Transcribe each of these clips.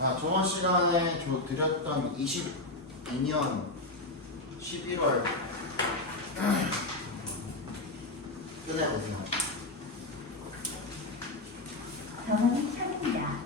자, 저번 시간에 드렸던 22년 11월 끝내보세요. 전원이 켜입니다.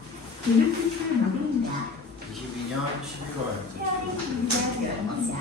블루투스 모드입니다. 22년 11월 헤어링 문자 열립니다.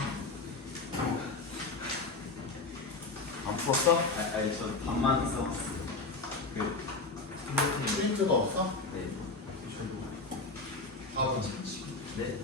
안 풀었어? 아니 저 반만 써봤어요. 그 프린트가 없어? 네. 답은? 네.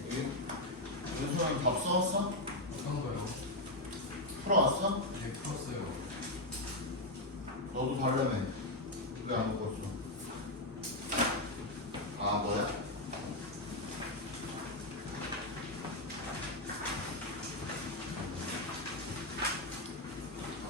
윤수랑 답 써왔어? 어떤 거요? 풀어왔어? 네, 풀었어요. 너도 달래매. 왜 안 먹었어? 아, 뭐야? 다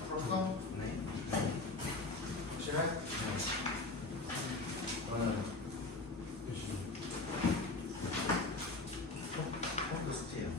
풀었어? 네. 확실해? 그러면 테스트예요.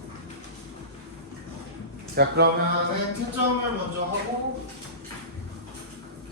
자, 그러면은 채점을 먼저 하고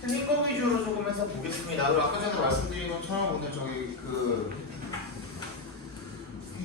틀린 거 위주로 조금 해서 보겠습니다. 그리고 아까 전에 말씀드린 것처럼 오늘 저기 그게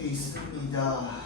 있습니다.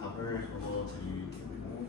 답을 적어 드릴 테고.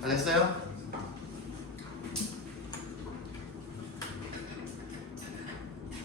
다 됐어요?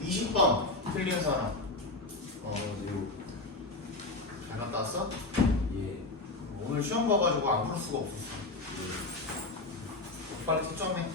(20번) 틀린 사람 잘 갔다 왔어? 예. 오늘 시험 봐가지고 안 풀 수가 없었어. 빨리 채점해.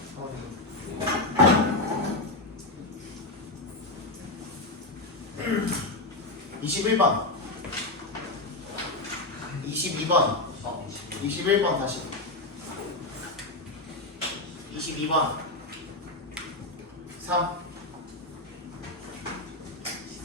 21번 22번 21번 다시 22번 3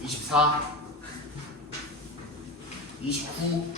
24 29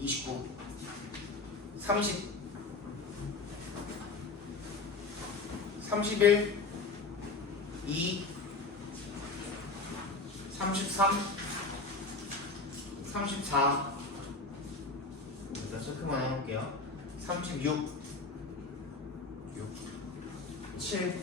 29 30 31 2 33 34 일단 체크만 해볼게요. 36 6 7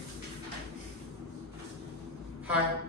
8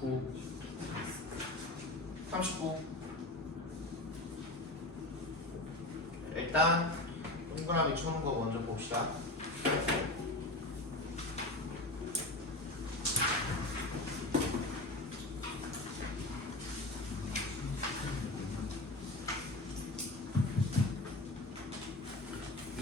9 39 일단 동그라미 쳐놓은 거 먼저 봅시다.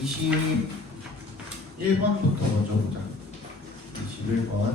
(21번부터) 먼저 보자. 21번.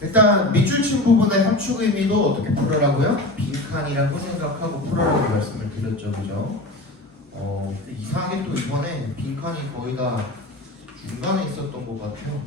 일단 밑줄 친 부분의 함축 의미도 어떻게 풀으라고요? 빈칸이라고 생각하고 풀으라고 말씀을 드렸죠, 그죠? 이상하게 또 이번에 빈칸이 거의 다 중간에 있었던 것 같아요.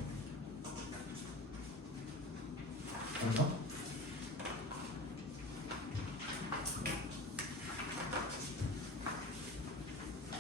맞나?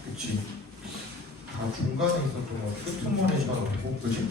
그치. 다 중간에 있었던 것 같아. 끝머리 잘 없고, 그치?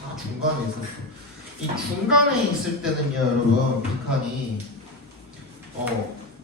다 중간에 있었어. 이 중간에 있을 때는요, 여러분, 빈칸이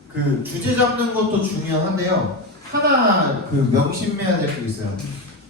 그 주제 잡는 것도 중요한데요. 하나 그 명심해야 될 게 있어요.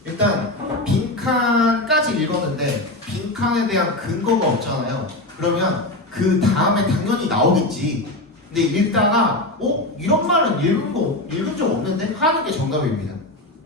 일단 빈칸까지 읽었는데 빈칸에 대한 근거가 없잖아요. 그러면 그 다음에 당연히 나오겠지. 근데 읽다가 이런 말은 읽은 적 없는데 하는 게 정답입니다.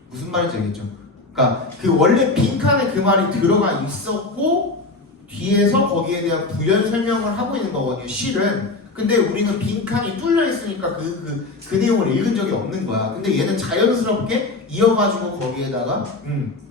무슨 말인지 알겠죠? 그러니까 그 원래 빈칸에 그 말이 들어가 있었고 뒤에서 거기에 대한 부연 설명을 하고 있는 거거든요. 실은. 근데 우리는 빈칸이 뚫려 있으니까 그 내용을 읽은 적이 없는 거야. 근데 얘는 자연스럽게 이어가지고 거기에다가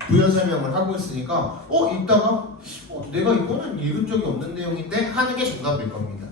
부연 설명을 하고 있으니까 읽다가 내가 이거는 읽은 적이 없는 내용인데 하는 게 정답일 겁니다.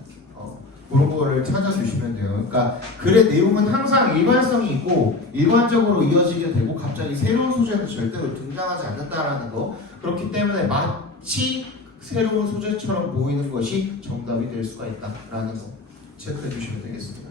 그런 거를 찾아주시면 돼요. 그러니까 글의 내용은 항상 일관성이 있고 일관적으로 이어지게 되고 갑자기 새로운 소재는 절대로 등장하지 않는다라는 거. 그렇기 때문에 마치 새로운 소재처럼 보이는 것이 정답이 될 수가 있다라는 거 체크해 주시면 되겠습니다.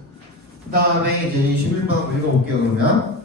그 다음에 이제 21번 한번 읽어볼게요. 그러면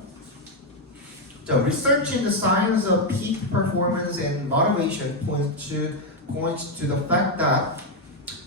자, research in the science of peak performance and motivation points to the fact that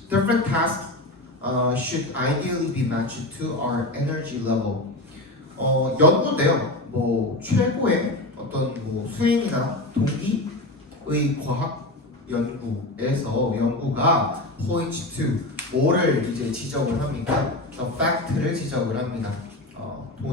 different tasks should ideally be matched to our energy level. 연구인데요. 뭐 최고의 어떤 뭐 수행이나 동기의 과학 연구에서 연구가 point to 뭐를 이제 지적을 합니까? the fact를 지적을 합니다.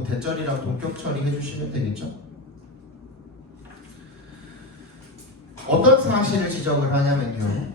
대절이랑 동격 처리해 주시면 되겠죠? 어떤 사실을 지적을 하냐면요.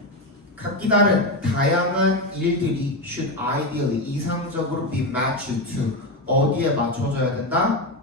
각기 다른 다양한 일들이 should ideally 이상적으로 be matched to 어디에 맞춰져야 된다?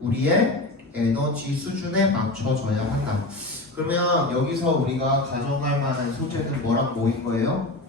우리의 에너지 수준에 맞춰져야 한다. 그러면 여기서 우리가 가정할 만한 소재는 뭐랑 뭐인 거예요?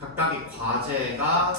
각각의 과제가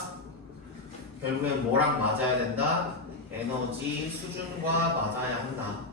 결국에 뭐랑 맞아야 된다? 에너지 수준과 맞아야 한다.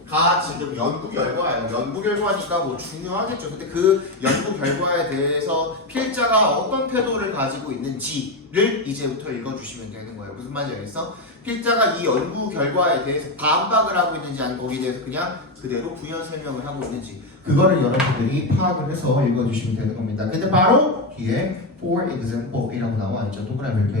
가 지금 연구 결과예요. 연구 결과니까 뭐 중요하겠죠. 근데 그 연구 결과에 대해서 필자가 어떤 태도를 가지고 있는지를 이제부터 읽어주시면 되는 거예요. 무슨 말인지 알겠어? 필자가 이 연구 결과에 대해서 반박을 하고 있는지 아니면 거기에 대해서 그냥 그대로 부연 설명을 하고 있는지 그거를 여러분들이 파악을 해서 읽어주시면 되는 겁니다. 근데 바로 뒤에 for example 이라고 나와 있죠. 동그라미 이렇게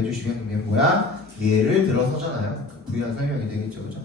해주시면 이게 뭐야? 예를 들어서잖아요. 부연 설명이 되겠죠. 그죠?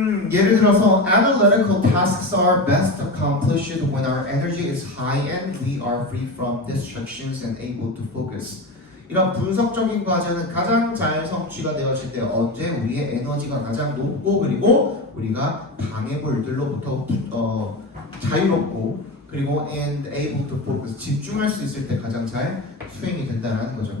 예를 들어서 analytical tasks are best accomplished when our energy is high and we are free from distractions and able to focus. 이런 분석적인 과제는 가장 잘 성취가 되어질 때 언제 우리의 에너지가 가장 높고 그리고 우리가 방해물들로부터 자유롭고 그리고 and able to focus 집중할 수 있을 때 가장 잘 수행이 된다는 거죠.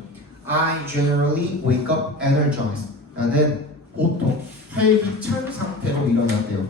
I generally wake up energized. 나는 보통 활기찬 상태로 일어났대요.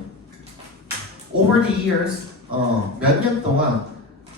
Over the years, 몇 년 동안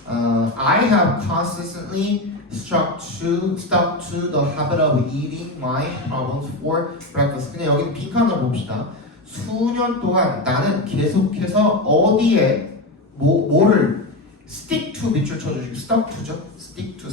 I have consistently stuck to the habit of eating my problems for breakfast. 그냥 여기 빈칸을 봅시다. 수년 동안 나는 계속해서 어디에 뭐를 stick to 밑줄 쳐주시고 stuck to죠? stick to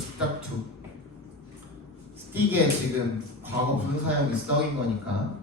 stick에 지금 과거 분사형이 stuck인 거니까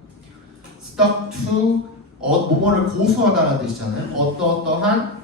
stuck to 뭐뭐를 고수하다라는 뜻이잖아요. 어떠한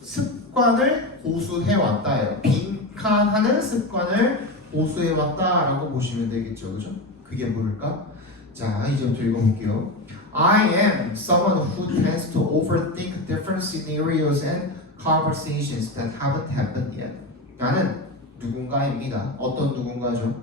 습관을 고수해왔다예요. 빈칸하는 습관을 고수해왔다라고 보시면 되겠죠, 그죠? 그게 뭘까? 자, 이제부터 읽어볼게요. I am someone who tends to overthink different scenarios and conversations that haven't happened yet. 나는 누군가입니다. 어떤 누군가죠?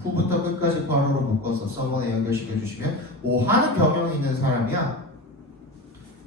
후부터 끝까지 괄호로 묶어서 someone에 연결시켜 주시면 뭐 하는 경향이 있는 사람이야?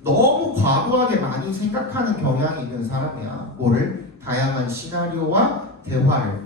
너무 과도하게 많이 생각하는 경향이 있는 사람이야. 뭐를? 다양한 시나리오와 대화를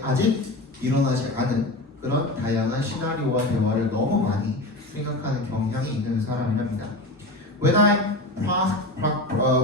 아직 일어나지 않은 그런 다양한 시나리오와 대화를 너무 많이 생각하는 경향이 있는 사람이랍니다. When I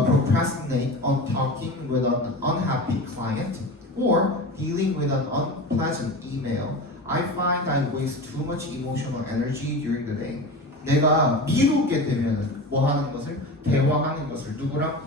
procrastinate on talking with an unhappy client or dealing with an unpleasant email, I find I waste too much emotional energy during the day. 내가 미루게 되면은 뭐 하는 것을 대화하는 것을 누구랑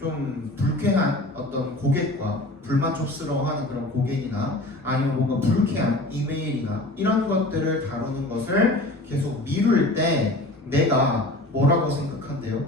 좀 불쾌한 어떤 고객과 불만족스러워하는 그런 고객이나 아니면 뭔가 불쾌한 이메일이나 이런 것들을 다루는 것을 계속 미룰 때 내가 뭐라고 생각한대요?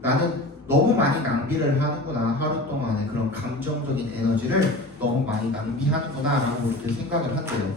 나는 너무 많이 낭비를 하는구나. 하루 동안의 그런 감정적인 에너지를 너무 많이 낭비하는구나 라고 이렇게 생각을 한대요.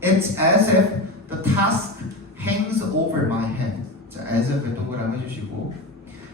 It's as if the task hangs over my head. 자, as if에 동그라미 해주시고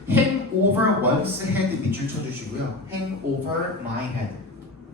hang over one's head 밑줄 쳐주시고요. hang over my head.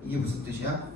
이게 무슨 뜻이야?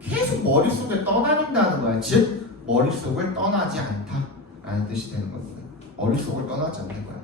계속 머릿속에 떠다닌다는 거야. 즉 머릿속을 떠나지 않다 라는 뜻이 되는 겁니다. 머릿속을 떠나지 않는 거야.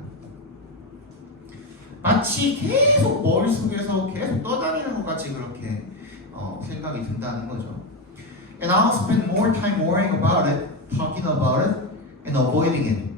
마치 계속 머릿속에서 계속 떠다니는 것 같이 그렇게 생각이 든다는 거죠. And I'll spend more time worrying about it, talking about it, and avoiding it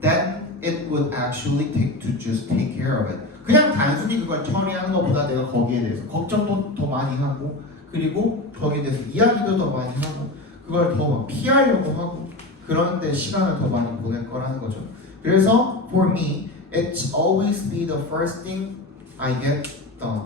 than it would actually take to just take care of it. 그냥 단순히 그걸 처리하는 것보다 내가 거기에 대해서 걱정도 더 많이 하고 그리고 거기에 대해서 이야기도 더 많이 하고 그걸 더 피하려고 하고 그런데 시간을 더 많이 보낼 거라는 거죠. 그래서 for me, it's always be the first thing I get done.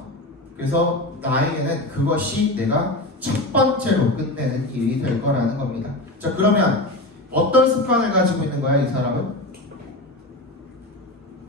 그래서 나에게는 그것이 내가 첫 번째로 끝내는 일이 될 거라는 겁니다. 자, 그러면 어떤 습관을 가지고 있는 거야, 이 사람은?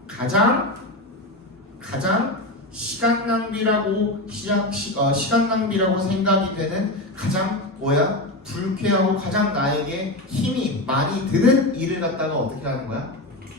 가장 시간 낭비라고 시간 낭비라고 생각이 되는 가장 불쾌하고 가장 나에게 힘이 많이 드는 일을 갖다가 어떻게 하는 거야?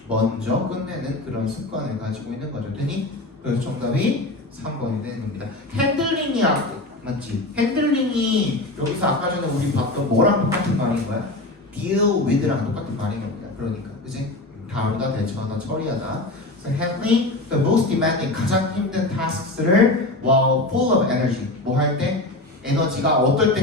먼저 끝내는 그런 습관을 가지고 있는 거죠. 되니? 그래서 정답이 3번이 되는 겁니다. 핸들링이야, 맞지? 핸들링이 여기서 아까 전에 우리 봤던 뭐랑 똑같은 말인 거야? deal with랑 똑같은 말인 겁니다. 그러니까, 그치? 다루다, 대처하다, 처리하다. So handling the most demanding 가장 힘든 tasks를 while full of energy 뭐 할 때 에너지가 어떨 때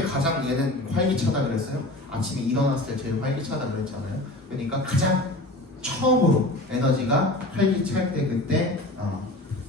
가장 얘는 활기차다 그랬어요? 아침에 일어났을 때 제일 활기차다 그랬잖아요. 그러니까 가장 처음으로 에너지가 활기찰 때 그때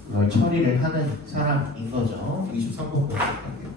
그걸 처리를 하는 사람인 거죠. 23번 보도록 할게요.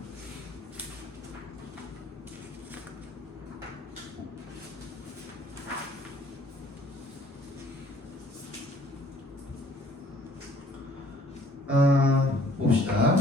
봅시다.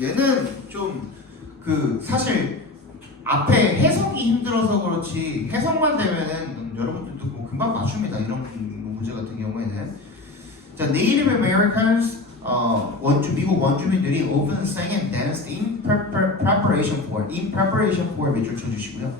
얘는 좀 사실 앞에 해석이 힘들어서 그렇지 해석만 되면은 여러분들도 뭐 금방 맞춥니다. 이런 문제 같은 경우에는 자, Native Americans 미국 원주민들이 often sang and danced in preparation for 밑줄 쳐주시고요.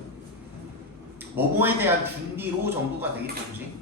뭐뭐에 대한 준비로 정도가 되겠죠, 그지?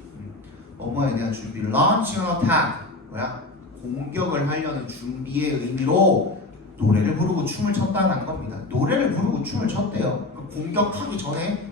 뭐뭐에 대한 준비. Launch an attack 뭐야? 공격을 하려는 준비의 의미로 노래를 부르고 춤을 췄다는 겁니다. 노래를 부르고 춤을 췄대요. 공격하기 전에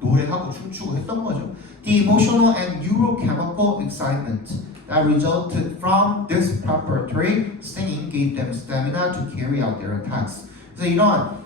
노래하고 춤추고 했던 거죠. The emotional and neurochemical excitement that resulted from this preparatory singing gave them stamina to carry out their attacks. 그래서 이런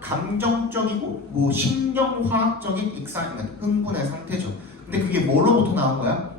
감정적이고 신경화학적인 excitement, 흥분의 상태죠. 근데 그게 뭐로부터 나온 거야?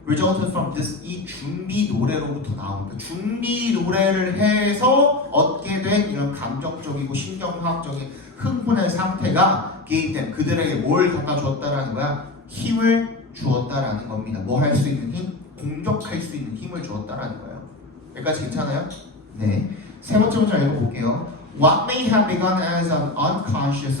resulted from this 이 준비 노래로부터 나옵니다. 준비 노래를 해서 얻게 된 이런 감정적이고 신경화학적인 흥분의 상태가 gave them 그들에게 뭘 갖다 주었다라는 거야? 힘을 주었다라는 겁니다. 뭐 할 수 있는 힘? 공격할 수 있는 힘을 주었다라는 거예요. 여기까지 괜찮아요? 네. 세 번째 문장 읽어볼게요. What may have begun as an unconscious,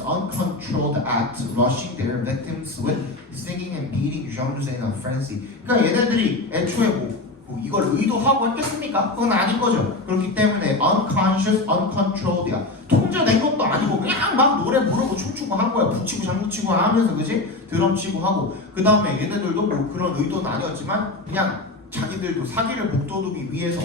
uncontrolled act, rushing their victims with singing and beating drums in a frenzy. 그러니까 얘네들이 애초에 뭐 이걸 의도하고 했겠습니까? 그건 아닌 거죠. 그렇기 때문에 unconscious, uncontrolled이야. 통제된 것도 아니고 그냥 막 노래 부르고 춤추고 한 거야. 북치고 장구치고 하면서 그지? 드럼 치고 하고 그 다음에 얘네들도 뭐 그런 의도는 아니었지만 그냥 자기들도 사기를 목도두기 위해서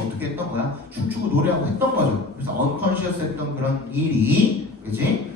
어떻게 했던 거야? 춤추고 노래하고 했던 거죠. 그래서 unconscious 했던 그런 일이 그지?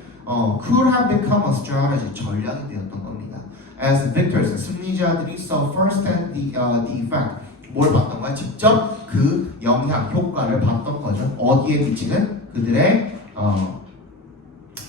could have become a strategy 전략이 되었던 겁니다. As victors 승리자들이 saw firsthand the effect 뭘 봤던 거야? 직접 그 영향 효과를 봤던 거죠. 어디에 미치는 그들의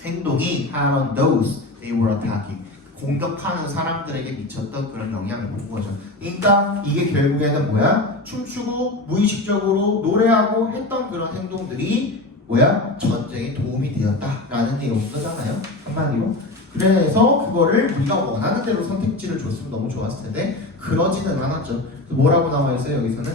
행동이 had on those they were attacking 공격하는 사람들에게 미쳤던 그런 영향을 본 거죠. 그러니까 이게 결국에는 뭐야? 춤추고 무의식적으로 노래하고 했던 그런 행동들이 뭐야? 전쟁에 도움이 되었다라는 내용인 거잖아요. 한마디로. 그래서 그거를 우리가 원하는 대로 선택지를 줬으면 너무 좋았을 텐데 그러지는 않았죠. 뭐라고 나와 있어요 여기서는?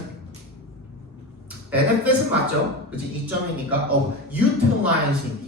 benefit은 맞죠? 그치? 이점이니까 utilizing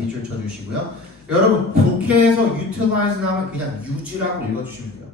밑줄 쳐주시고요. 여러분 독해에서 utilize 하면 그냥 use라고 읽어주시면 돼요.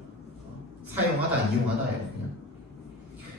사용하다, 이용하다예요. 그냥.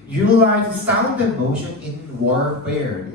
utilize sound and motion in warfare.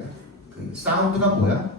그 sound가 뭐야?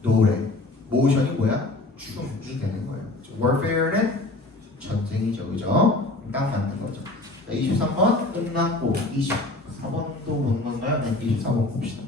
노래. motion이 뭐야? 춤이 되는 거예요. warfare는 전쟁이죠, 그죠? 딱 맞는 거죠. 23번 끝났고 24번도 보는 건가요? 네, 24번 봅시다.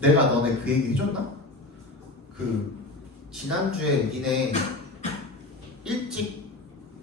내가 너네 그 얘기 해줬나? 그 지난주에 니네 일찍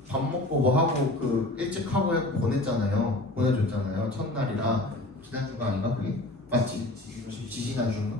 밥 먹고 뭐 하고 그 일찍 하고 해서 보냈잖아요. 보내줬잖아요. 첫날이라 지난주가 아닌가 그게? 맞지? 지지난주인가?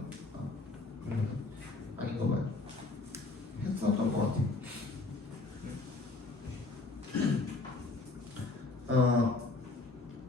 그런가? 아닌가 봐요. 했었던 것 같아.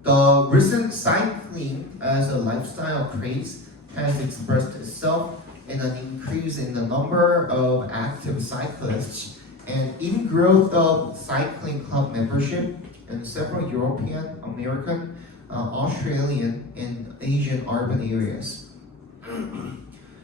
The recent cycling as a lifestyle craze has expressed itself in an increase in the number of active cyclists and in growth of cycling club membership in several European, American, Australian, and Asian urban areas.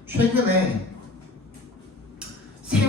최근에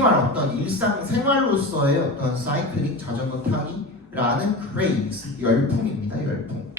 어떤 일상 생활로서의 어떤 사이클링 자전거 타기라는 craze 열풍입니다. 열풍.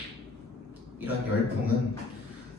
이런 열풍은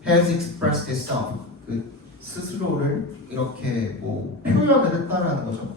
has expressed itself 그 스스로를 이렇게 뭐 표현을 했다라는 거죠.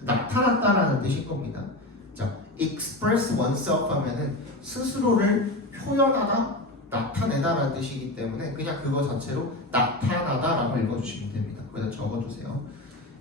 나타났다라는 뜻인 겁니다. 자, express oneself 하면은 스스로를 표현하다, 나타내다라는 뜻이기 때문에 그냥 그거 자체로 나타나다라고 읽어주시면 됩니다. 거기다 적어주세요.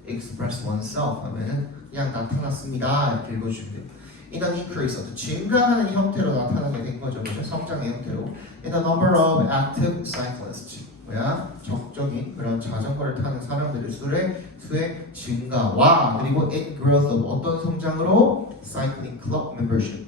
express oneself 하면은 그냥 나타났습니다 이렇게 읽어주시면 돼요. in an increase 증가하는 형태로 나타나게 된 거죠. 그렇죠? 성장의 형태로 in the number of active cyclists 뭐야? 적적인 그런 자전거를 타는 사람들의 수의 증가와 그리고 in growth of 어떤 성장으로? cycling club membership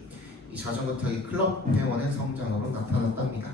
이 자전거 타기 클럽 회원의 성장으로 나타났답니다.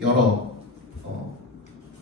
여러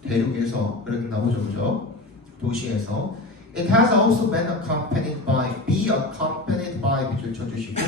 대륙에서 그랬나 보죠, 그죠? 도시에서 It has also been accompanied by, be accompanied by 밑줄 쳐주시고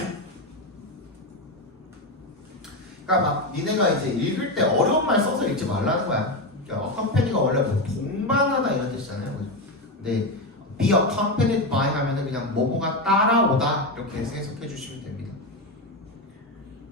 그러니까 막 니네가 이제 읽을 때 어려운 말 써서 읽지 말라는 거야. 그러니까 accompany가 원래 뭐 동반하다 이런 뜻이잖아요, 그죠? 근데 be accompanied by 하면은 그냥 뭐가 따라오다 이렇게 해석해 주시면 됩니다.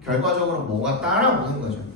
결과적으로 뭐가 따라오는 거죠.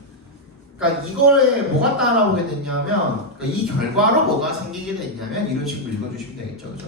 그러니까 이거에 뭐가 따라오게 됐냐면 그러니까 이 결과로 뭐가 생기게 됐냐면 이런 식으로 읽어주시면 되겠죠, 그죠?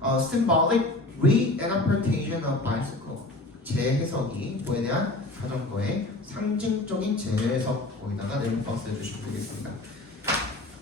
Symbolic reinterpretation of bicycle 재해석이 뭐에 대한 자전거의 상징적인 재해석 거기다가 네모 박스 해주시면 되겠습니다.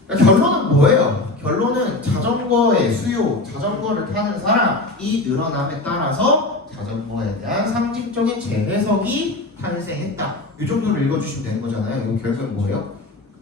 그러니까 결론은 뭐예요? 결론은 자전거의 수요, 자전거를 타는 사람이 늘어남에 따라서 자전거에 대한 상징적인 재해석이 탄생했다. 이 정도를 읽어주시면 되는 거잖아요. 이거 결국은 뭐예요?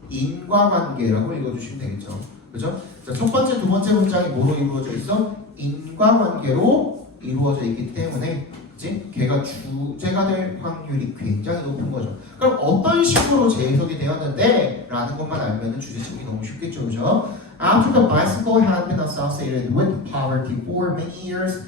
인과관계라고 읽어주시면 되겠죠. 그죠? 자, 첫 번째, 두 번째 문장이 뭐로 이루어져 있어? 인과관계로 이루어져 있기 때문에 그치? 걔가 주제가 될 확률이 굉장히 높은 거죠. 그럼 어떤 식으로 재해석이 되었는데 라는 것만 알면 주제책이 너무 쉽겠죠, 그죠? After the bicycle had been associated with poverty for many years,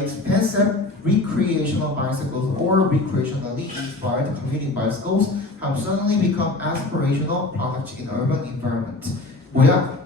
expensive recreational bicycles or recreationally inspired commuting bicycles have suddenly become aspirational products in urban environment. 뭐야?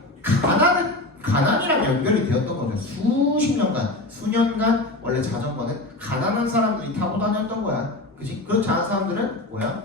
가난이랑 연결이 되었던 거죠. 수년간 원래 자전거는 가난한 사람들이 타고 다녔던 거야. 그지? 그렇지 않은 사람들은 뭐야?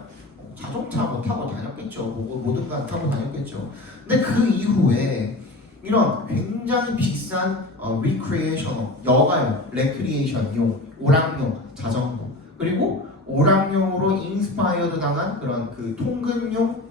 자동차 뭐 타고 다녔겠죠. 모든 거 타고 다녔겠죠. 근데 그 이후에 이런 굉장히 비싼 recreational, 여가용, recreation용, 오락용 자전거 그리고 오락용으로 인스파이어드 당한 그런 그 통근용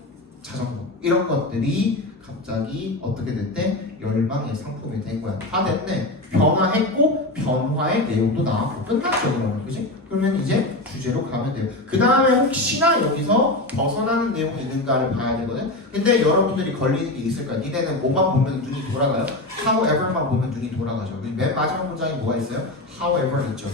자전거 이런 것들이 갑자기 어떻게 됐대? 열망의 상품이 된 거야. 다 됐네. 변화했고 변화의 내용도 나왔고 끝났죠 그러면. 그지? 그러면 이제 주제로 가면 돼요. 그 다음에 혹시나 여기서 벗어나는 내용이 있는가를 봐야 되거든. 근데 여러분들이 걸리는 게 있을 거야. 니네는 뭐만 보면 눈이 돌아가요? However만 보면 눈이 돌아가죠. 맨 마지막 문장에 뭐가 있어요? However 있죠.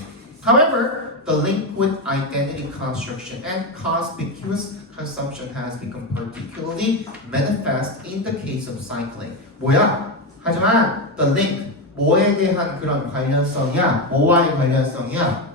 However, the link with identity construction and conspicuous consumption has become particularly manifest in the case of cycling. 뭐야? 하지만 the link, 뭐에 대한 그런 관련성이야? 뭐와의 관련성이야?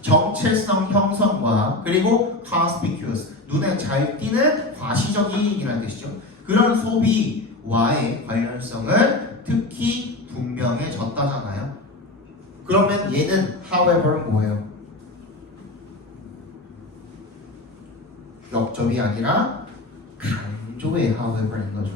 정체성 형성과 그리고 conspicuous, 눈에 잘 띄는 과시적인이라는 뜻이죠. 그런 소비와의 관련성은 특히 분명해졌다잖아요. 그러면 얘는 however 뭐예요? 역접이 아니라 강조의 however인 거죠.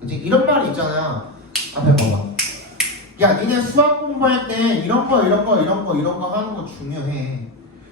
그치? 이런 말이 있잖아요. 앞에 봐봐. 야, 니네 수학 공부할 때 이런 거 하는 거 중요해.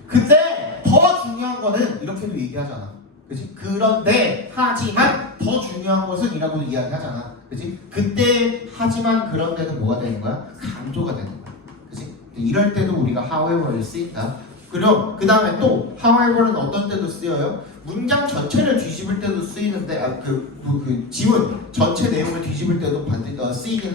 근데 더 중요한 거는 이렇게도 얘기하잖아. 그치? 그런데 하지만 더 중요한 것은 이라고도 이야기하잖아. 그치? 그때 하지만 그런데는 뭐가 되는 거야? 강조가 되는 거야. 그치? 이럴 때도 우리가 however를 쓰인다. 그럼 그 다음에 또 however는 어떤 때도 쓰여요? 문장 전체를 뒤집을 때도 쓰이는데 그 지문 전체 내용을 뒤집을 때도 쓰이긴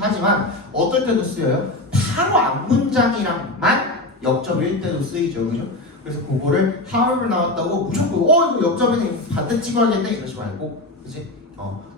하지만 어떨 때도 쓰여요? 바로 앞 문장이랑만 역접일 때도 쓰이죠, 그죠? 그래서 그거를 however 나왔다고 무조건 이거 역접이네 반대 찍어야겠네 이러지 말고, 그지?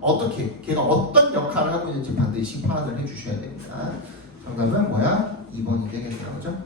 어떻게 걔가 어떤 역할을 하고 있는지 반드시 파악을 해주셔야 됩니다. 정답은 뭐야? 2번이 되겠네요, 그죠?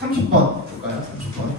30번 볼까요? 30번.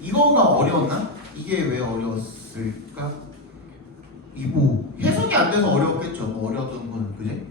이거가 어려웠나? 이게 왜 어려웠을까? 이거 해석이 안 돼서 어려웠겠죠. 뭐 어려웠던 거는, 그지?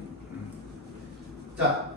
자,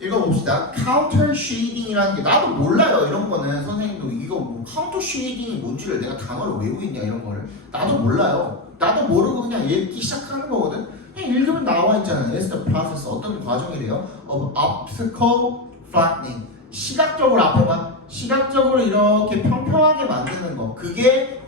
읽어봅시다. 카운터 쉐이딩이라는 게 나도 몰라요. 이런 거는 선생님도 이거 뭐 카운터 쉐이딩이 뭔지를 내가 단어를 외우고 있냐 이런 거를 나도 몰라요. 나도 모르고 그냥 읽기 시작하는 거거든. 그냥 읽으면 나와 있잖아요. It's the process. 어떤 과정이래요? Of optical flattening. 시각적으로 앞에 봐. 시각적으로 이렇게 평평하게 만드는 거. 그게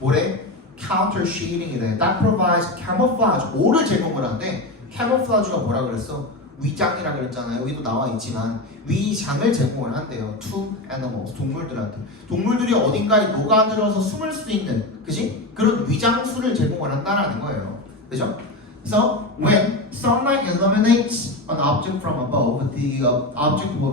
뭐래? Counter shading이래. That provides camouflage. 뭐를 제공을 한대? camouflage가 뭐라 그랬어? 위장이라 그랬잖아요. 여기도 나와 있지만 위장을 제공을 한대요. To animals. 동물들한테. 동물들이 어딘가에 녹아들어서 숨을 수 있는, 그지? 그런 위장수를 제공을 한다라는 거예요. 그죠? So when sunlight illuminates an object from above, the object will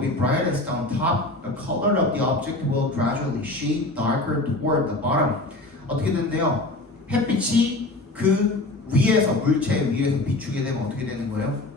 be brightest on top. The color of the object will gradually shade darker toward the bottom. 어떻게 된대요? 햇빛이 그 위에서, 물체 위에서 비추게 되면 어떻게 되는 거예요?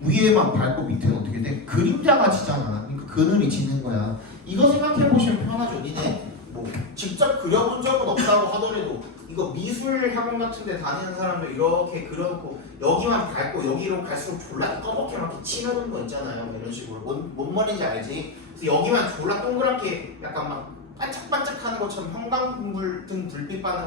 위에만 밝고 밑에는 어떻게 돼? 그림자가 지잖아. 그러니까 그늘이 지는 거야. 이거 생각해 보시면 편하죠. 니네 뭐 직접 그려본 적은 없다고 하더라도 이거 미술 학원 같은 데 다니는 사람들 이렇게 그려놓고 여기만 밝고 여기로 갈수록 졸라 검게 막 칠하는 거 있잖아요. 뭐 이런 식으로. 뭔 말인지 알지? 그래서 여기만 졸라 동그랗게 약간 막 반짝반짝하는 것처럼 형광불 등 불빛 받는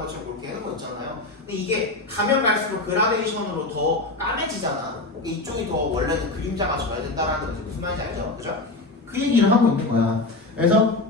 것처럼 그렇게 하는 거 있잖아요. 근데 이게 가면 갈수록 그라데이션으로 더 까매지잖아. 이쪽이 더 원래는 그림자가 져야 된다라는 거지. 무슨 말인지 알죠? 그죠? 그 얘기를 하고 있는 거야. 그래서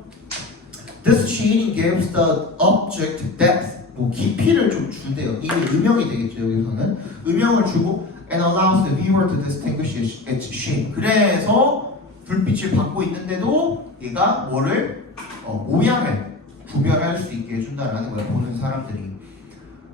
this shading gives the object depth. 뭐 깊이를 좀 준대요. 이게 음영이 되겠죠. 여기서는 음영을 주고 and allows the viewer to distinguish its shape. 그래서 불빛을 받고 있는데도 얘가 뭐를 모양을 구별할 수 있게 해준다라는 거야. 보는 사람들이.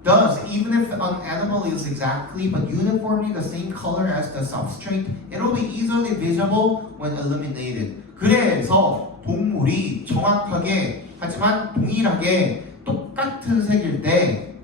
Thus, even if an animal is exactly but uniformly the same color as the substrate, it will be easily visible when illuminated. 그래서 동물이 정확하게 하지만 동일하게 똑같은 색일 때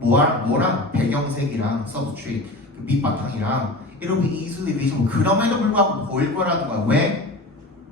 뭐랑 배경색이랑 substrate 그 밑바탕이랑 it will be easily visible. 그럼에도 불구하고 보일 거라는 거야. 왜?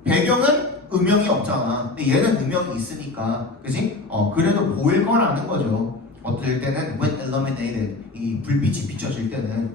배경은 음영이 없잖아. 근데 얘는 음영이 있으니까, 그지? 그래도 보일 거라는 거죠. 어떨 때는 when illuminated, 이 불빛이 비춰질 때는.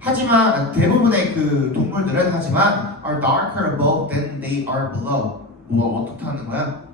하지만 대부분의 그 동물들은 하지만 are darker above than they are below. 뭐가 어떻다는 거야?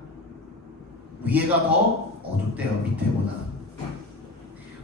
위에가 더 어둡대요, 밑에보다.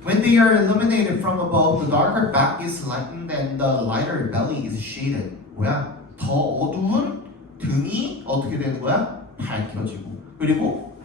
When they are illuminated from above, the darker back is lightened and the lighter belly is shaded. 뭐야? 더 어두운 등이 어떻게 되는 거야? 밝혀지고. 그리고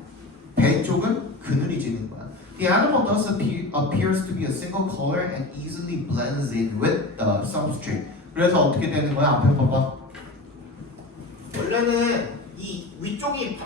배 쪽은 그늘이지는 거야. The animal thus appears to be a single color and easily blends in with the substrate. 그래서 어떻게 되는 거야? 앞에 봐봐. 원래는 이 위쪽이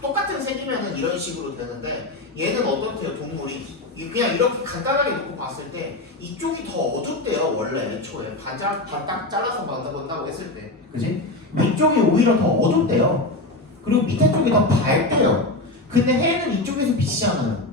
똑같은 색이면은 이런 식으로 되는데 얘는 어떻대요? 동물이 그냥 이렇게 간단하게 놓고 봤을 때 이쪽이 더 어둡대요. 원래 애초에 반딱 잘라서 만나본다고 했을 때, 그지? 위쪽이 오히려 더 어둡대요. 그리고 밑에 쪽이 더 밝대요. 근데 해는 이쪽에서 비치잖아요,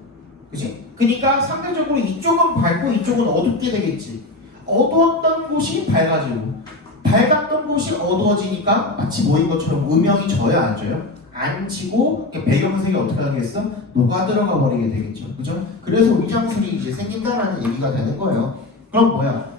그지? 그러니까 상대적으로 이쪽은 밝고 이쪽은 어둡게 되겠지. 어두웠던 곳이 밝아지고 밝았던 곳이 어두워지니까 마치 모인 것처럼 음영이 져요, 안 져요? 안 지고 배경색이 어떻게 하겠어? 녹아 들어가 버리게 되겠죠, 그죠? 그래서 위장술이 이제 생긴다라는 얘기가 되는 거예요. 그럼 뭐야?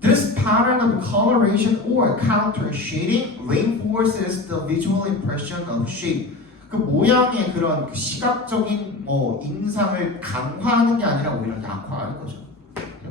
This pattern of coloration or counter shading reinforces the visual impression of shape. 그 모양의 그런 그 시각적인 인상을 강화하는 게 아니라 오히려 약화하는 거죠.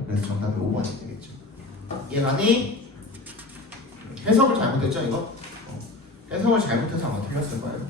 그래서 정답이 5번이 되겠죠. 이해가니? 해석을 잘못했죠, 이거? 해석을 잘못해서 아마 틀렸을 거예요.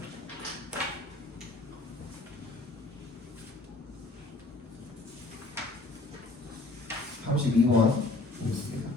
(32번) 보겠습니다.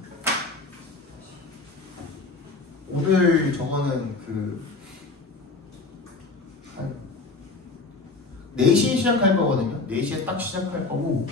오늘 저거는 한 4시에 시작할 거거든요. 4시에 딱 시작할 거고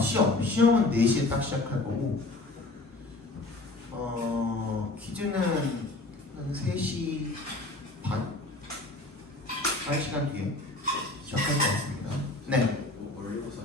시험은 4시에 딱 시작할 거고 퀴즈는 한 3시 반? 1시간 뒤에 시작할 것 같습니다. 네. 원리고사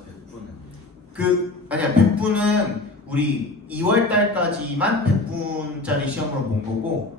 100분은? 아니야, 100분은 우리 2월 달까지만 100분짜리 시험으로 본 거고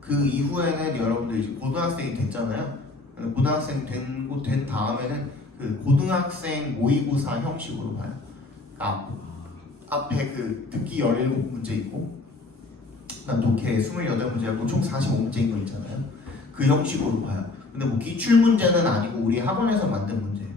그 이후에는 여러분들 이제 고등학생이 됐잖아요. 고등학생 된 다음에는 그 고등학생 모의고사 형식으로 봐요. 앞에 그 듣기 17문제 있고 그다음 독해 28문제하고 총 45문제인 거 있잖아요. 그 형식으로 봐요. 근데 뭐 기출 문제는 아니고 우리 학원에서 만든 문제예요.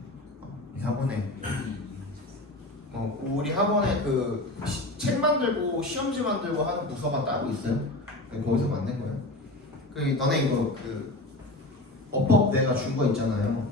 우리 학원에 그 책 만들고 시험지 만들고 하는 부서가 따로 있어요. 거기서 만든 거예요. 너네 이거 어법 내가 준 거 있잖아요.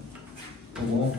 그거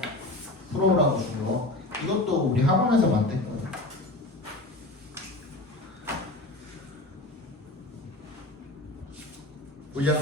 프로라고 준 거. 이것도 우리 학원에서 만든 거예요. 보자.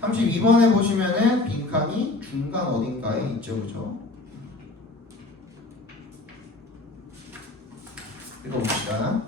32번에 보시면은 빈칸이 중간 어딘가에 있죠, 그죠? 읽어봅시다.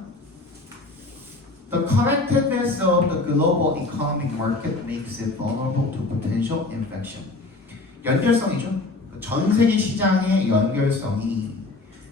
The connectedness of the global economic market makes it vulnerable to potential infection. 연결성이죠. 전 세계 시장의 연결성이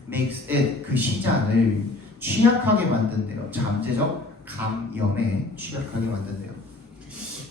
makes it 그 시장을 취약하게 만든대요. 잠재적 감염에 취약하게 만든대요.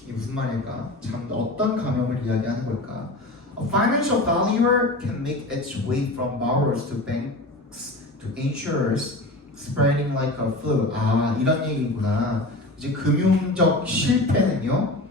이게 무슨 말일까? 어떤 감염을 이야기하는 걸까? A financial failure can make its way from borrowers to banks to insurers, spreading like a flu. 이런 얘기구나. 이제 금융적 실패는요,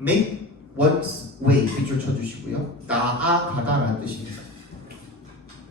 make one's way 밑줄 쳐주시고요. 나아가다라는 뜻입니다.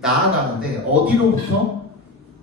나아가는데 어디로부터?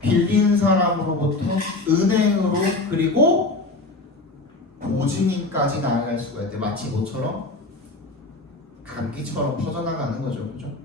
빌린 사람으로부터 은행으로 그리고 보증인까지 나아갈 수가 있대. 마치 뭐처럼? 감기처럼 퍼져나가는 거죠, 그죠?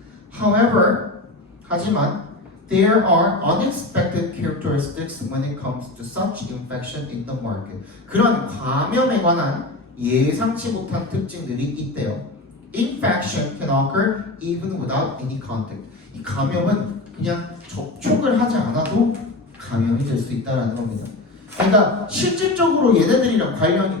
However, 하지만 there are unexpected characteristics when it comes to such infection in the market. 그런 감염에 관한 예상치 못한 특징들이 있대요. Infection can occur even without any contact. 이 감염은 그냥 접촉을 하지 않아도 감염이 될 수 있다는 겁니다. 그러니까 실질적으로 얘네들이랑 관련이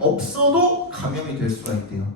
없어도 감염이 될 수가 있대요.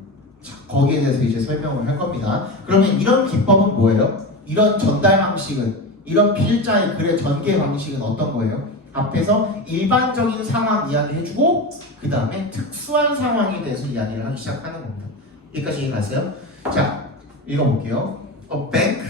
자, 거기에 대해서 이제 설명을 할 겁니다. 그러면 이런 기법은 뭐예요? 이런 전달 방식은, 이런 필자의 글의 전개 방식은 어떤 거예요? 앞에서 일반적인 상황 이야기 해주고 그 다음에 특수한 상황에 대해서 이야기를 하기 시작하는 겁니다. 여기까지 이해가세요? 자, 읽어볼게요. A bank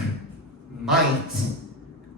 might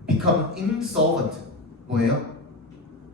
become insolvent. 뭐예요?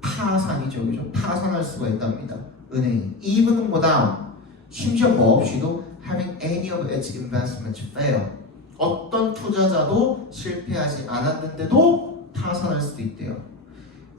파산이죠, 그죠? 파산할 수가 있답니다. 은행이 even without, 심지어 뭐 없이도 having any of its investments fail. 어떤 투자자도 실패하지 않았는데도 파산할 수도 있대요.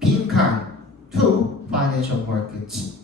빈칸 to financial markets.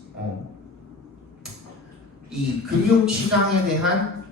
이 금융시장에 대한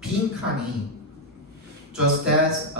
빈칸이 just as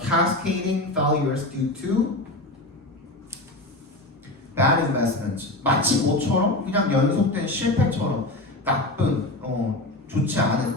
cascading failures due to bad investments. 마치 뭐처럼 그냥 연속된 실패처럼 나쁜 좋지 않은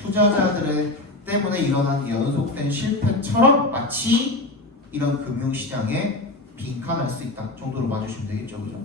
투자자들의 때문에 일어난 연속된 실패처럼 마치 이런 금융시장에 빈칸할 수 있다 정도로 봐주시면 되겠죠, 그죠?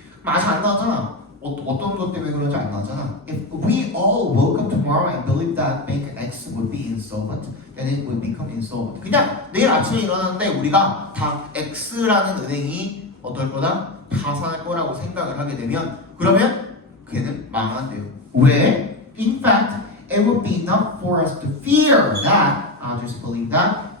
맛이 안 나잖아. 어떤 것 때문에 그런지 안 나잖아. If we all woke up tomorrow and believed that bank X would be insolvent, then it would become insolvent. 그냥 내일 아침에 일어났는데 우리가 다 X라는 은행이 어떨 거다? 파산할 거라고 생각을 하게 되면 그러면 걔는 망한대요. 왜? In fact, it would be enough for us to fear that others believe that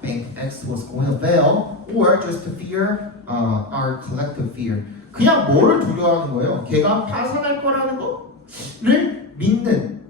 bank X was going to fail, or just to fear our collective fear. 그냥 뭐를 두려워하는 거예요? 걔가 파산할 거라는 거를 믿는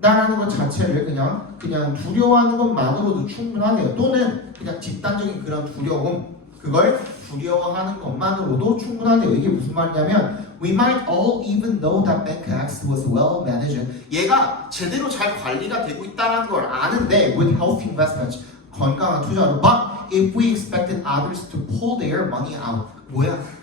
나라는 것 자체를 그냥 두려워하는 것만으로도 충분하네요. 또는 그냥 집단적인 그런 두려움, 그걸 두려워하는 것만으로도 충분하대요. 이게 무슨 말이냐면 We might all even know that Bank X was well managed. 얘가 제대로 잘 관리가 되고 있다는 걸 아는데 with healthy investments, 건강한 투자로 But if we expected others to pull their money out, 뭐야?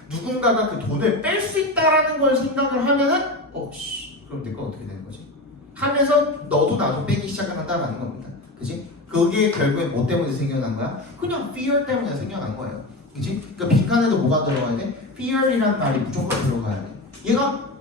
누군가가 그 돈을 뺄 수 있다라는 걸 생각을 하면은 그럼 내 거 어떻게 되는 거지? 하면서 너도 나도 빼기 시작한다라는 겁니다. 그지? 그게 결국에 뭐 때문에 생겨난 거야? 그냥 fear 때문에 생겨난 거예요. 그치? 그러니까 빈칸에도 뭐가 들어가야 돼? fear이란 말이 무조건 들어가야 돼. 얘가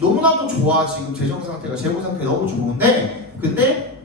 너무나도 좋아. 지금 재정 상태가 재무 상태가 너무 좋은데 근데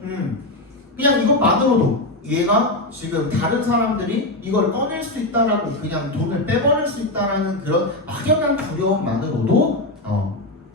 그냥 이것만으로도 얘가 지금 다른 사람들이 이걸 꺼낼 수 있다라고 그냥 돈을 빼버릴 수 있다라는 그런 막연한 두려움만으로도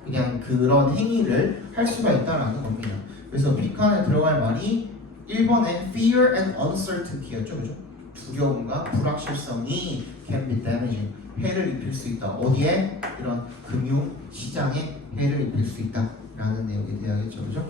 그냥 그런 행위를 할 수가 있다라는 겁니다. 그래서 빈칸에 들어갈 말이 1번에 fear and uncertainty였죠, 그죠? 두려움과 불확실성이 can be damaging, 해를 입힐 수 있다. 어디에? 이런 금융 시장에 해를 입힐 수 있다라는 내용이 돼야겠죠, 그죠?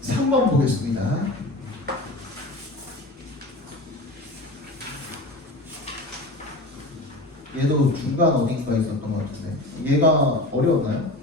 33번 보겠습니다. 얘도 중간 어딘가 있었던 것 같은데 얘가 어려웠나요?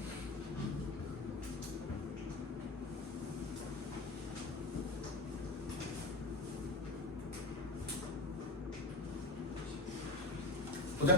보자.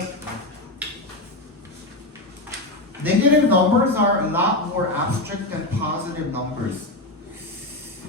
Negative numbers are a lot more abstract than positive numbers.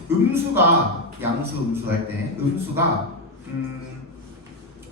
음수가 음수할 때 음수가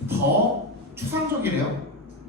더 추상적이래요.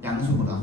양수보다.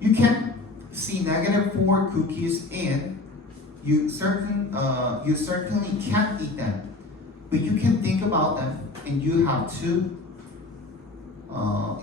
You can see negative 4 cookies and you certainly can't eat them, but you can think about them and you have to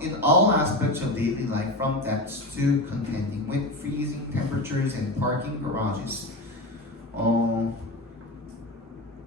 in all aspects of daily life, from debts to contending with freezing temperatures and parking garages.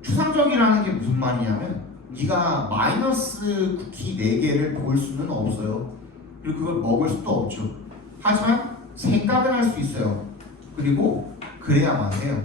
추상적이라는 게 무슨 말이냐면 네가 마이너스 쿠키 4개를 볼 수는 없어요. 그리고 그걸 먹을 수도 없죠. 하지만 생각은 할 수 있어요. 그리고 그래야만 해요.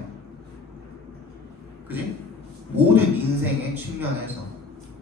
그지? 모든 인생의 측면에서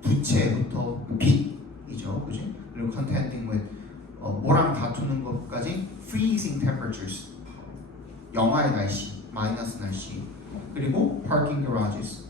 부채부터 빚이죠. 그지? 그리고 contending with 뭐랑 다투는 것까지 freezing temperatures, 영하의 날씨, 마이너스 날씨, 그리고 parking garages,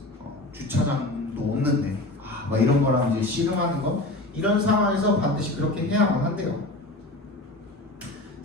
주차장도 없는데 막 이런 거랑 이제 씨름하는 거, 이런 상황에서 반드시 그렇게 해야만 한대요.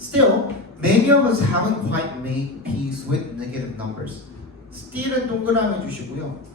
Still, many of us haven't quite made peace with negative numbers. Still은 동그라미 주시고요.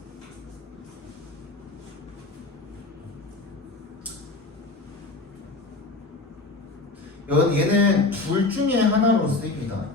얘는 둘 중에 하나로 쓰입니다.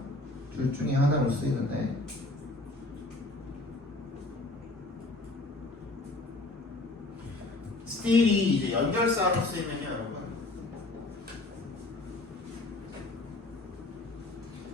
둘 중에 하나로 쓰이는데 still이 이제 연결사로 쓰이면요, 여러분.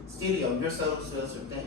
still이 연결사로 쓰였을 때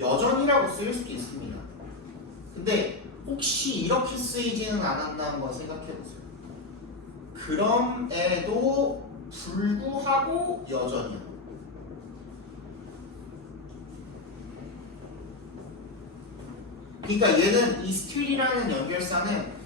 여전이라고 쓰일 수도 있습니다. 근데 혹시 이렇게 쓰이지는 않았나 한번 생각해 보세요. 그럼에도 불구하고 여전이야. 그러니까 얘는 이 still이라는 연결사는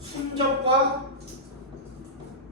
순접과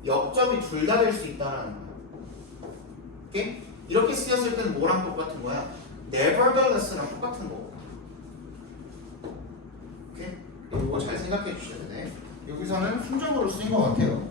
역접이 둘 다 될 수 있다라는 거야. 오케이? 이렇게 쓰였을 때는 뭐랑 똑같은 거야? nevertheless랑 똑같은 거고. 오케이? 이거 잘 생각해 주셔야 돼. 여기서는 순접으로 쓰인 것 같아요.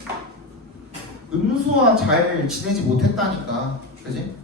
음수와 잘 지내지 못했다니까, 그지?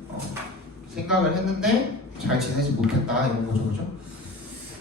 생각을 했는데 잘 지내지 못했다 이런 거죠, 그죠?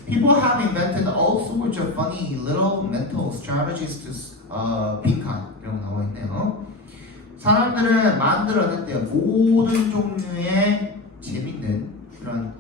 People have invented all sorts of funny little mental strategies to 빈칸 이런 거 나와 있네요. 사람들은 만들어냈대요. 모든 종류의 재밌는 그런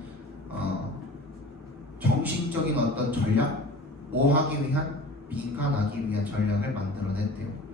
정신적인 어떤 전략, 뭐 하기 위한 빈칸하기 위한 전략을 만들어냈대요.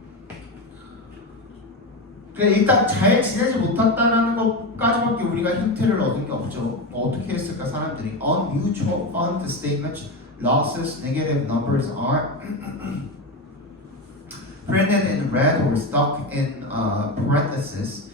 그래 일단 잘 지내지 못했다라는 것까지밖에 우리가 힌트를 얻은 게 없죠. 어떻게 했을까 사람들이? On mutual fund statements, losses, negative numbers are printed in red or stuck in parentheses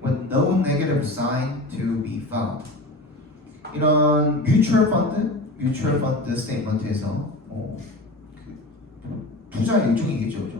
with no negative sign to be found. 이런 mutual fund statement에서 투자 일종이겠죠, 그죠?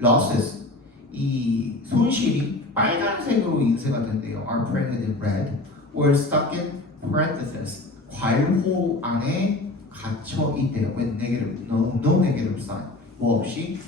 Losses 이 손실이 빨간색으로 인쇄가 된대요. Are printed in red or stuck in parentheses. 괄호 안에 갇혀 있대요. With negative, no negative sign. 뭐 없이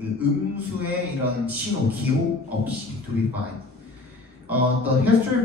음수의 이런 신호, 기호 없이 to be found. The history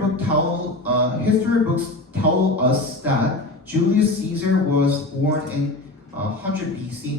books tell us that Julius Caesar was born in 100 BC,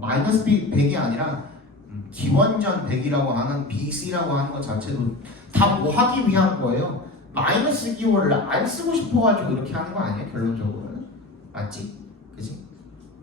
마이너스 100이 아니라 기원전 100이라고 하는 BC라고 하는 것 자체도 다 뭐 하기 위한 거예요. 마이너스 기호를 안 쓰고 싶어가지고 이렇게 하는 거 아니에요? 결론적으로는 맞지? 그지?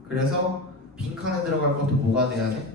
그래서 빈칸에 들어갈 것도 뭐가 돼야 돼?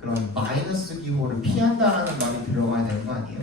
그런 마이너스 기호를 피한다라는 말이 들어가야 되는 거 아니에요?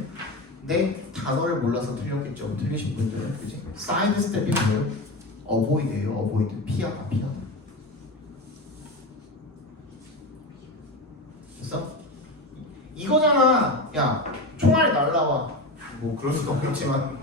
근데 단어를 몰라서 틀렸겠죠. 틀리신 분들은 그지? 사이드 스텝이 뭐예요? 어보이드예요. 어보이드 피하다. 됐어? 이거잖아. 야, 총알이 날라와. 뭐 그럴 수도 없겠지만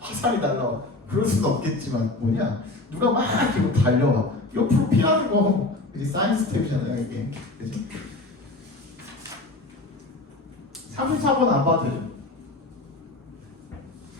화살이 날라와. 그럴 수도 없겠지만 뭐냐? 누가 막 이렇게 달려와. 옆으로 피하는 거. 이게 사이드 스텝이잖아요, 이게. 그지? 34번 안 봐도 되죠?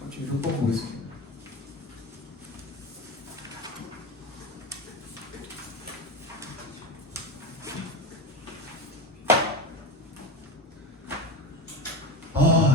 36번 보겠습니다.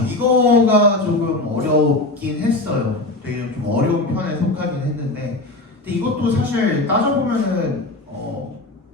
이거가 조금 어렵긴 했어요. 되게 좀 어려운 편에 속하긴 했는데, 근데 이것도 사실 따져보면은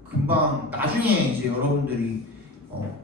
금방 나중에 이제 여러분들이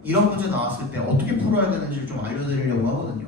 이런 문제 나왔을 때 어떻게 풀어야 되는지를 좀 알려드리려고 하거든요.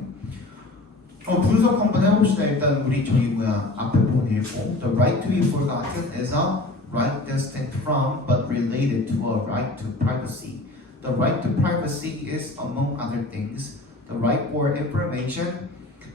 분석 한번 해봅시다. 일단 우리 저기 앞에 부분 읽고 The right to be forgotten is a right distinct from but related to a right to privacy. The right to privacy is, among other things, the right for information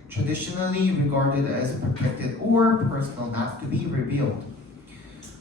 traditionally regarded as protected or personal not to be revealed.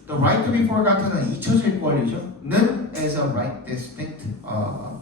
The right to be forgotten은 잊혀질 권리죠. 는 as a right distinct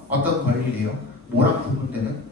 어떤 권리래요? 뭐랑 구분되는?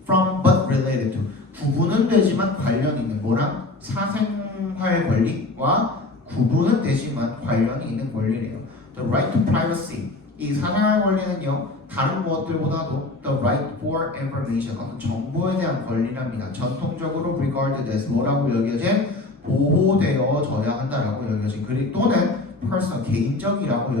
From but related to 구분은 되지만 관련이 있는 뭐랑? 사생활 권리와 구분은 되지만 관련이 있는 권리래요. The right to privacy 이 사생활 권리는요 다른 무엇들보다도 the right for information 어떤 정보에 대한 권리랍니다. 전통적으로 regarded as 뭐라고 여겨진 보호되어져야 한다라고 여겨진 그리고 또는 personal 개인적이라고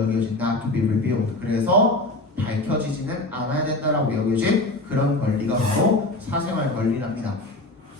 여겨진 not to be revealed 그래서 밝혀지지는 않아야 된다라고 여겨진 그런 권리가 바로 사생활 권리랍니다.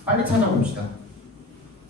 빨리 찾아봅시다.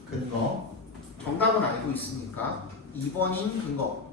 근거. 정답은 알고 있으니까 2번인 근거.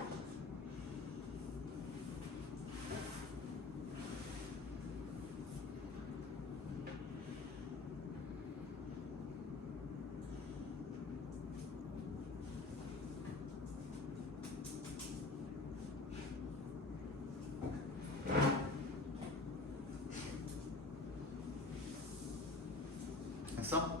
됐어?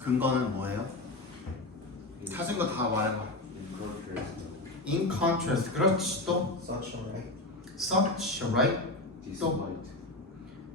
근거는 뭐예요? 찾은 거 다 말해봐. In contrast. 그렇지. 또 Such a right. such right.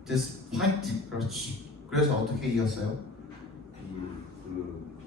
Despite despite. 그렇지. 그래서 어떻게 이었어요?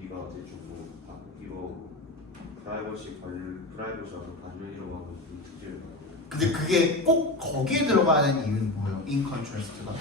B가 대주고 이거 프라이버시하고 관련 이런 거하고 좀 특징을 가지고 근데 그게 꼭 거기에 들어가야 되는 이유는 뭐예요? In contrast가.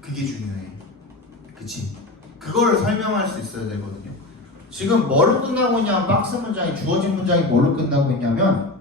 그게 중요해. 그치? 그거를 설명할 수 있어야 되거든요. 지금 뭐로 끝나고 있냐면 박스 문장이 주어진 문장이 뭐로 끝나고 있냐면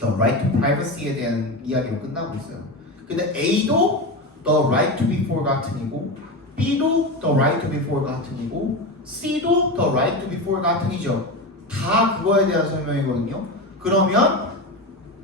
the right to privacy에 대한 이야기로 끝나고 있어요. 근데 A도 the right to be forgotten이고 B도 the right to be forgotten이고 C도 the right to be forgotten이죠. 다 그거에 대한 설명이거든요. 그러면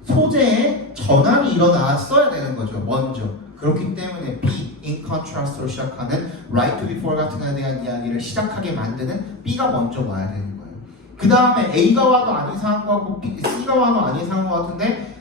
소재에 전환이 일어났어야 되는 거죠. 먼저. 그렇기 때문에 B, in contrast로 시작하는 right to be forgotten에 대한 이야기를 시작하게 만드는 B가 먼저 와야 되는 거예요. 그 다음에 A가 와도 안 이상한 거 같고 C가 와도 안 이상한 거 같은데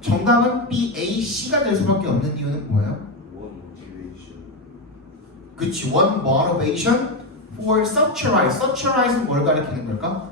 정답은 B, A, C가 될 수밖에 없는 이유는 뭐예요? one motivation 그치, one motivation for such a right. such a right은 뭘 가리키는 걸까?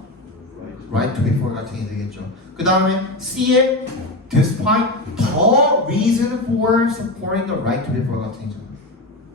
right to be forgotten이 되겠죠. 그 다음에 C의 despite the reason for supporting the right to be forgotten이잖아.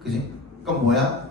그지? 그럼 뭐야?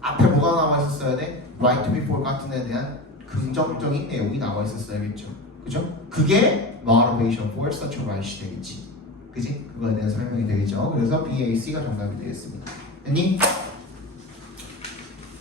앞에 뭐가 나와 있었어야 돼? right to be forgotten에 대한 긍정적인 내용이 나와 있었어야겠죠. 그죠? 그게 motivation for such a right이 되겠지. 그지? 그거에 대한 설명이 되겠죠. 그래서 B, A, C가 정답이 되겠습니다. 됐니?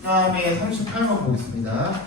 다음에 38번 보겠습니다.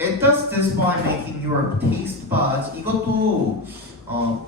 It does this by making your taste buds. 이것도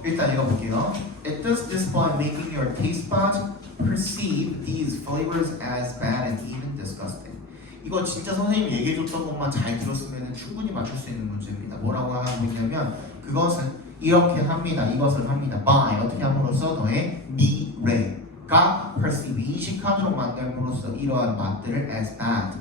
일단 읽어볼게요. It does this by making your taste buds perceive these flavors as bad and even disgusting. 이거 진짜 선생님이 얘기해줬던 것만 잘 들었으면 충분히 맞출 수 있는 문제입니다. 뭐라고 하고 있냐면 그것은 이렇게 합니다. 이것을 합니다. by 어떻게 함으로써 너의 미래가 perceive 인식하도록 만듦으로써 이러한 맛들을 as bad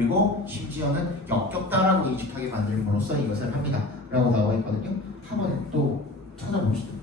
그리고 심지어는 역겹다라고 인식하게 만들므로써 이것을 합니다 라고 나와 있거든요. 한번 또 찾아봅시다.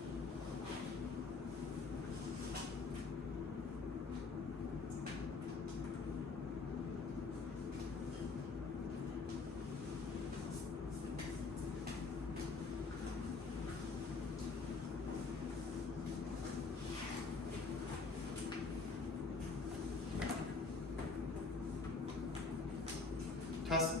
찾았어?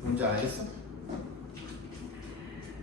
문제 알겠어?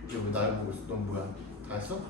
이게 왜 날 보고 있어? 넌 뭐야? 다 했어?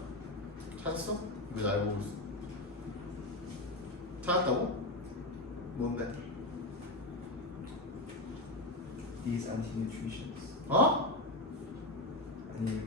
찾았어? 왜 날 보고 있어? 찾았다고? 뭔데? These anti-nutrients. 어? 아니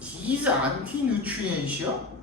These anti-nutrients이요?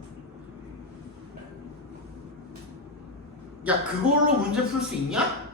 야 그걸로 문제 풀 수 있냐?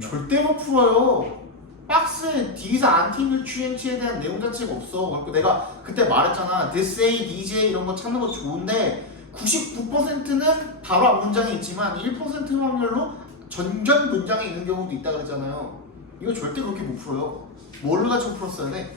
절대 못 풀어요. 박스에 these anti-nutrients에 대한 내용 자체가 없어. 그래서 내가 그때 말했잖아. this, a, dj 이런 거 찾는 거 좋은데 99%는 바로 앞 문장에 있지만 1% 확률로 전전 문장에 있는 경우도 있다 그랬잖아요. 이거 절대 그렇게 못 풀어요. 뭘로 가지고 풀었어야 돼?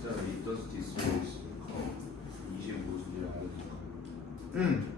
진짜 it does this way 있으니까 25순위 알려줘. 응.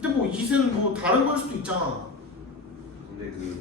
근데 뭐 it은 뭐 다른 걸 수도 있잖아. 근데 이게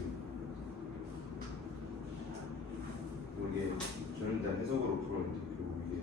저는 일단 해석으로 풀었는데 그리고 이게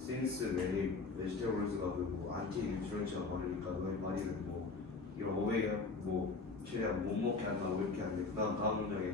since many vegetables가 그뭐 안티 뉴트리언츠가 많으니까 너의 바디는 뭐 이런 어웨이가 뭐 최대한 못 먹게 한다 뭐 이렇게 하는데 다음 문장에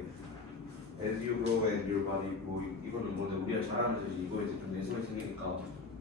as you grow and your body 뭐 이거는 뭐냐 우리가 자라면서 이거에 대해 좀 내성이 생기니까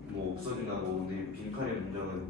뭐 없어진다고. 근데 빈칸의 문장은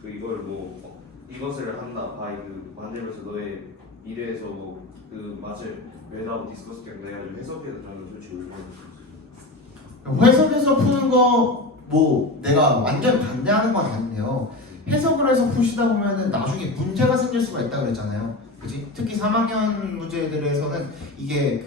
그 이걸 뭐 이것을 한다 바이 그 만들면서 너의 미래에서 뭐 그 맛을 외다고 디스커스 된다 해가지고 해석해서 저는 솔직히 올바른 해석해서 푸는 거 뭐 내가 완전 반대하는 건 아닌데요. 해석을 해서 푸시다 보면은 나중에 문제가 생길 수가 있다 그랬잖아요. 그지? 특히 3학년 문제들에서는 이게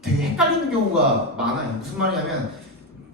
되게 헷갈리는 경우가 많아요. 무슨 말이냐면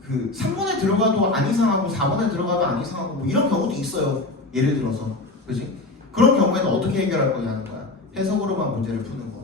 그 3번에 들어가도 안 이상하고 4번에 들어가도 안 이상하고 뭐 이런 경우도 있어요. 예를 들어서. 그지? 그런 경우에는 어떻게 해결할 거냐는 거야. 해석으로만 문제를 푸는 거.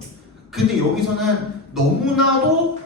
근데 여기서는 너무나도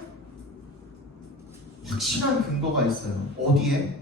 확실한 근거가 있어요. 어디에?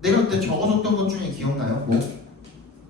내가 그때 적어줬던 것 중에 기억나요? 뭐?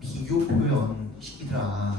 비교 표현 시키더라.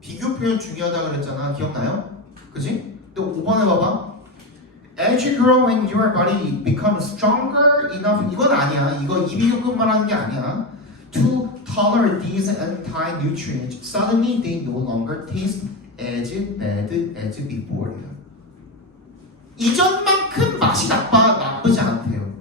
비교 표현 중요하다 그랬잖아. 기억나요? 그지? 또 5번에 봐봐. As you grow and your body becomes stronger enough. 이건 아니야. 이거 이비교급 말하는 게 아니야. To tolerate these anti-nutrients, suddenly they no longer taste as bad as before. 이전만큼 맛이 나쁘지 않대요.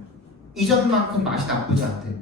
이전만큼 맛이 나쁘지 않대.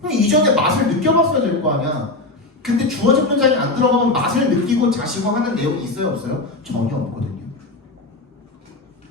그럼 이전에 맛을 느껴봤어야 될 거 아니야. 근데 주어진 문장이 안 들어가면 맛을 느끼고 자시고 하는 내용이 있어요, 없어요? 전혀 없거든요.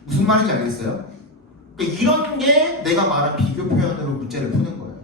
무슨 말인지 알겠어요? 그러니까 이런 게 내가 말한 비교 표현으로 문제를 푸는 거예요.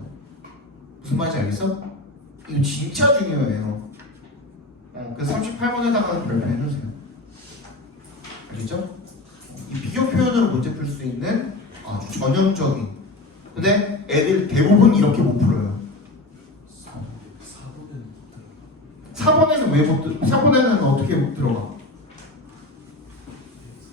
무슨 말인지 알겠어? 이거 진짜 중요해요. 그래서 38번에다가 별표해주세요. 아시죠? 이 비교 표현으로 문제 풀 수 있는 아주 전형적인. 근데 애들 대부분 이렇게 못 풀어요. 왜 못 4번에는 어떻게 못 들어가?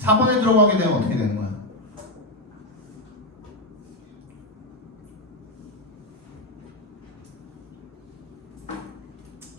4번에 들어가게 되면 어떻게 되는 거야?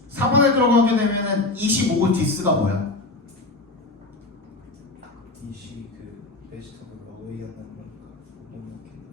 사번에 들어가게 되면은 25 디스가 뭐야? 이시 그 vegetable 어웨이 한다는 거니까 5번 먹기는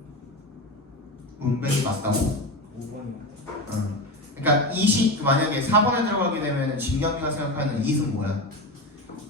문맥이 맞다고? 5번이 맞다. 응. 그러니까 20 만약에 4번에 들어가게 되면 진경이가 생각하는 it은 뭐야?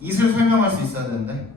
it을 설명할 수 있어야 되는데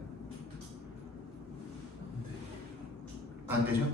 안 되죠?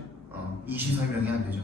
it이 설명이 안 되죠.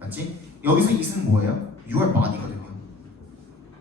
맞지? 여기서 it은 뭐예요? your body거든요.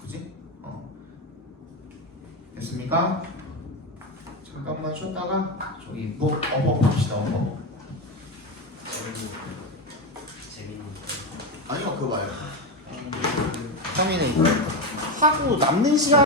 그지? 됐습니까? 잠깐만 쉬었다가 저기 뭐 업어 봅시다. 업어. 재밌는 아니요 그거 말고. 3위는 하고 남는 시간